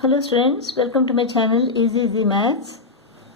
Hello students, welcome to my channel Easy Maths.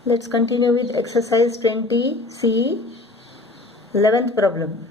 Let's continue with exercise 20C, 11th problem.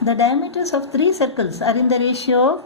The diameters of three circles are in the ratio of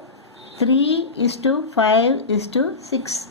3:5:6.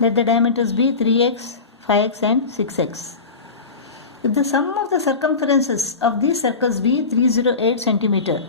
Let the diameters be 3x, 5x and 6x. If the sum of the circumferences of these circles be 308 cm,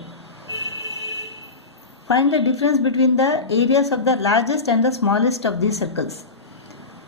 find the difference between the areas of the largest and the smallest of these circles.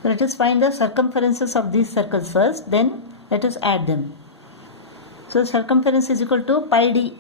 So let us find the circumferences of these circles first, then let us add them. So circumference is equal to pi d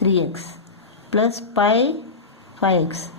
3x plus pi 5x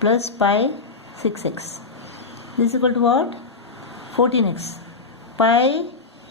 plus pi 6x. This is equal to what? 14x. Pi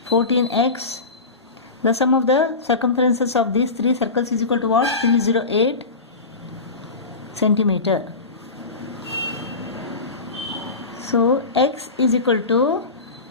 14x. The sum of the circumferences of these three circles is equal to what? 308 centimeter. So x is equal to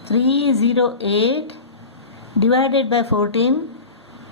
308 divided by 14.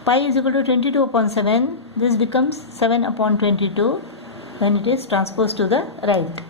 Pi is equal to 22 upon 7. This becomes 7 upon 22 when it is transposed to the right.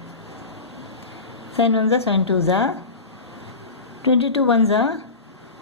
7 1s are 7 2s are 22 1s are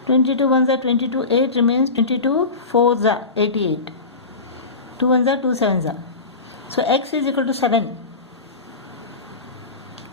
22 1s are 22, 8 remains, 22 4s are 88, 2 1s are 2 7s are. So x is equal to 7.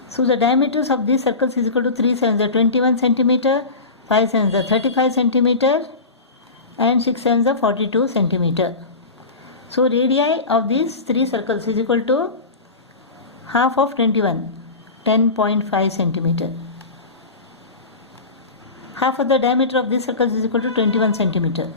So the diameters of these circles is equal to 3 7s are 21 centimeter, 5 7s are 35 centimeter and 6 7s are 42 centimeter. So radii of these three circles is equal to half of 21, 10.5 centimeter. Half of the diameter of this circle is equal to 21 centimeter.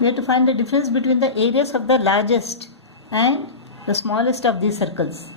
We have to find the difference between the areas of the largest and the smallest of these circles.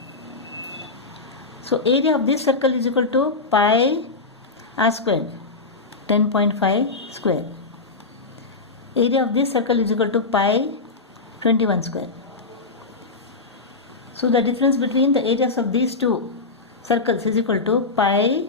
So area of this circle is equal to pi r square, 10.5 square. Area of this circle is equal to pi 21 square. So the difference between the areas of these two circles is equal to pi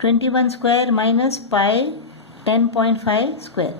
21 square minus pi 10.5 square.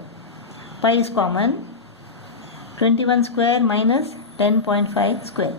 Pi is common. 21 square minus 10.5 square.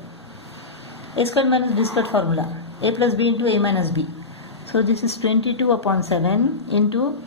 A square minus b square formula. A plus b into a minus b. So this is 22 upon 7 into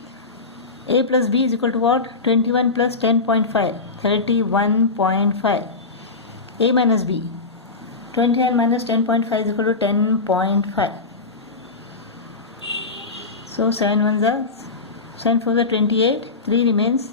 a plus b is equal to what? 21 plus 10.5. 31.5. A minus b. 21 minus 10.5 is equal to 10.5. So 7 1s are 7 4s are 28, 3 remains,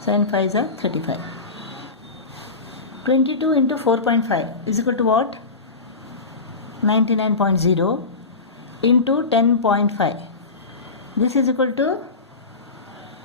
7 5s are 35. 22 into 4.5 is equal to what? 99.0 into 10.5. This is equal to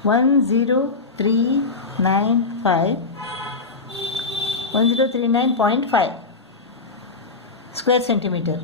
10395 square centimeter.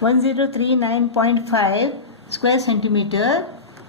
1039.5 square centimeter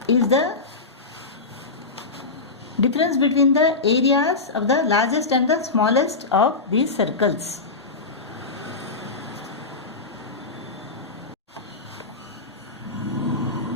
is the difference between the areas of the largest and the smallest of these circles.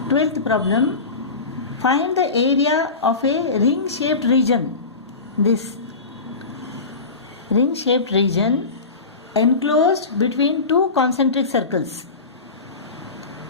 Twelfth problem. Find the area of a ring-shaped region. This ring-shaped region enclosed between two concentric circles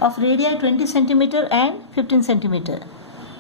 of radii 20 cm and 15 cm.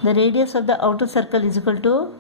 The radius of the outer circle is equal to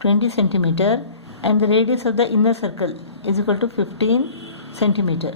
20 cm and the radius of the inner circle is equal to 15 cm.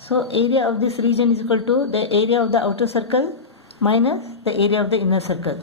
So area of this region is equal to the area of the outer circle minus the area of the inner circle.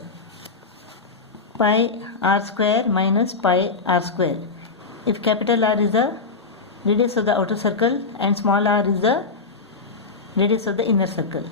Pi r square minus pi r square. If capital R is the radius of the outer circle and small r is the radius of the inner circle.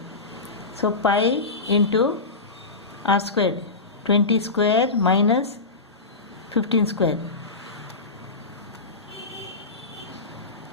So pi into r square, 20 square minus 15 square.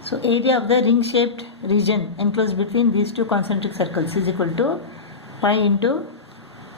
So area of the ring shaped region enclosed between these two concentric circles is equal to pi into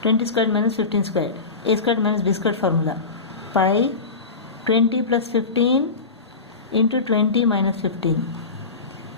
20 square minus 15 square. A square minus b square formula. Pi 20 plus 15 into 20 minus 15.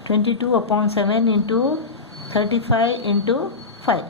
22 upon 7 into 35 into 5.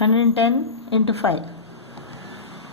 110 into 5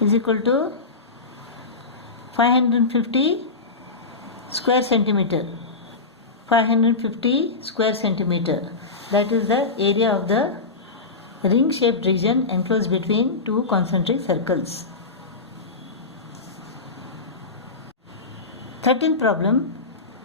is equal to 550 square centimeter. 550 square centimeter. That is the area of the ring shaped region enclosed between two concentric circles. 13th problem.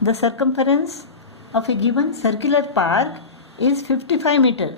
The circumference of a given circular park is 55 meter.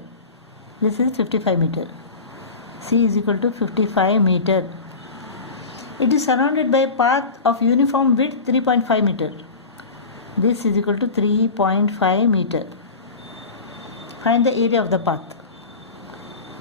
This is 55 meter. C is equal to 55 meter. It is surrounded by a path of uniform width 3.5 meter. This is equal to 3.5 meter. Find the area of the path.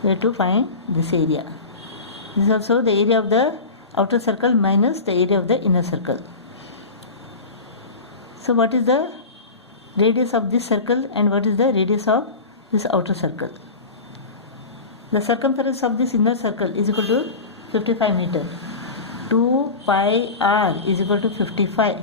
We have to find this area. This is also the area of the outer circle minus the area of the inner circle. So what is the radius of this circle and what is the radius of this outer circle? The circumference of this inner circle is equal to 55 meter. 2 pi r is equal to 55.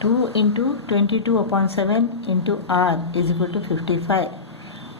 2 into 22 upon 7 into r is equal to 55.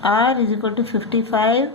R is equal to 55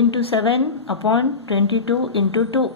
into 7 upon 22 into 2.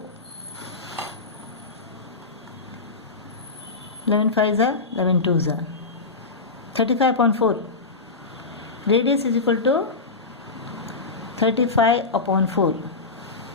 11 5s are 11 2s are 35 upon 4. Radius is equal to 35 upon 4.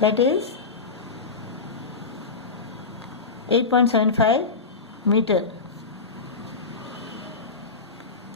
That is 8.75 meter.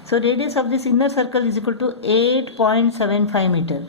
So radius of this inner circle is equal to 8.75 meter.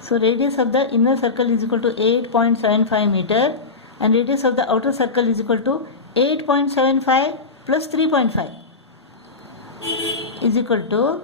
So radius of the inner circle is equal to 8.75 meter and radius of the outer circle is equal to 8.75 plus 3.5 is equal to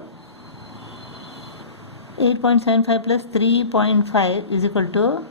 8.75 plus 3.5 is equal to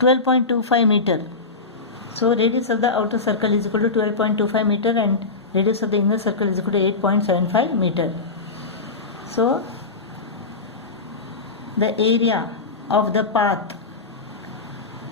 12.25 meter. So radius of the outer circle is equal to 12.25 meter and radius of the inner circle is equal to 8.75 meter. So the area of the path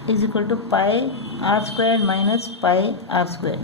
is equal to pi r square minus pi r square.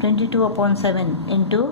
22 upon 7 into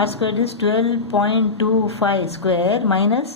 r square is 12.25 square minus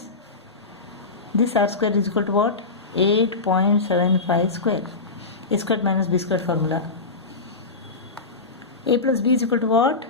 this r square is equal to what? 8.75 square. A squared minus b squared formula. A plus b is equal to what?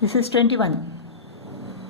This is 21.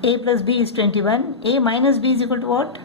A plus b is 21. A minus b is equal to what?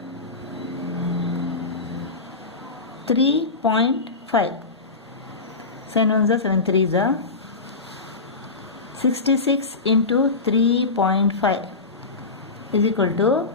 3.5. 7 1s are 7 3s are 66 into 3.5 is equal to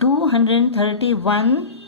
231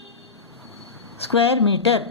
square meter.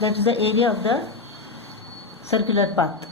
That is the area of the circular path.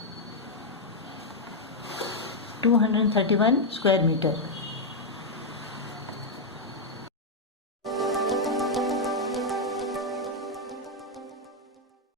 231 square meter.